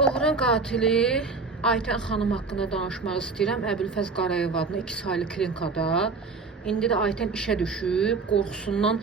Oğrun qatili Aytən xanım haqqında danışmaq istəyirəm. Əbülfəz Qarayev adına 2 saylı klinikada. İndi də Aytən işə düşüb, qorxusundan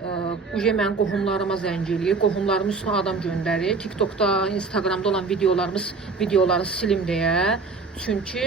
mənim qohumlarıma zəng eləyir. Qohumlarımın üstünə adam göndərir. TikTokda, Instagramda olan videoları silim deyə. Çünki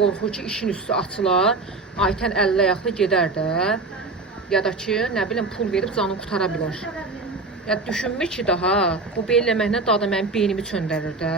qorxur ki, işin üstü açılar. Aytən əllə ayaqlı gedər də. Ya da ki, nə bilim, pul verib canını qutara bilər. Ya düşünmür ki daha bu belləməklə daha da mənim beynimi çöndərir də.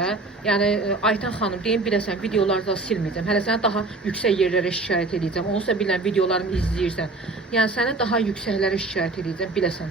Yəni Aytən xanım deyim biləsən videolarda silməyəcəm. Hələ səni daha yüksək yerlərə şikayət edəcəm. Onunsa bilən videolarımı izləyirsən. Yəni səni daha yüksəklərə şikayət edəcəm biləsən.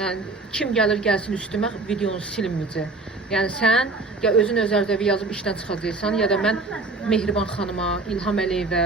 Yəni kim gəlir gəlsin üstümə videonu silməyəcək. Yəni sən ya özün özərdəvi yazıb işdən çıxacaqsan ya da mən Mehriban xanıma, İlham Əliyevə,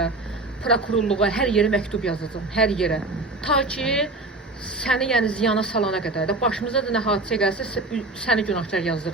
prokurorluğa hər yerə məktub yazacağam. Hər yerə. Ta ki səni yəni ziyana salana qədər də başımıza da nə hadisə gəlsə səni günahkar yazır.